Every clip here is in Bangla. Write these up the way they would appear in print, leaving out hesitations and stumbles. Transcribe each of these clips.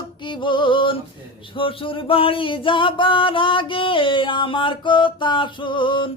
লক্ষ্মী বোন, শ্বশুর বাড়ি যাবার আগে আমার কথা শোন।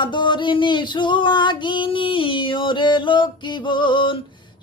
আদরিনী সুহাগিনী ওরে লক্ষ্মী বোন,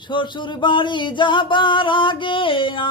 শ্বশুর বাড়ি যাবার আগে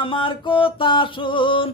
আমার কথা শোন।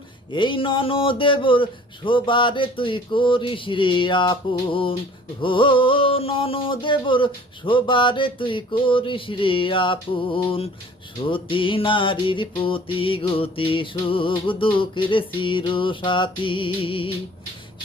এই ননদেবর সবারে তুই করিস রে আপন, হো ননদেবর সবারে তুই করিস রে আপন। সতী নারীর প্রতি গতি, সুখ দুঃখের চির সাথী।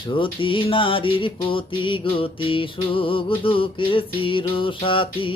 সতী নারীর প্রতি গতি, সুখ দুঃখের চির সাথী।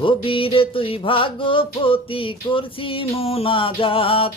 হবিরে তুই ভাগ্যপতি, করছি মোনাজাত,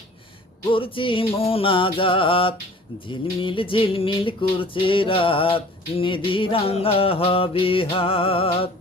করছি মোনাজাত। ঝিলমিল ঝিলমিল করছে রাত, মেদি রাঙা হবে হাত।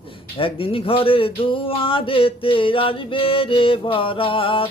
একদিন ঘরের দুয়ারেতে আসবে রে বরাত,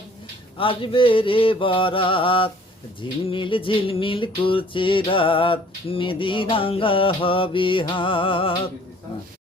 আসবে রে বরাত। ঝিলমিল ঝিলমিল করছে রাত, মেদি রাঙা হবে হাত।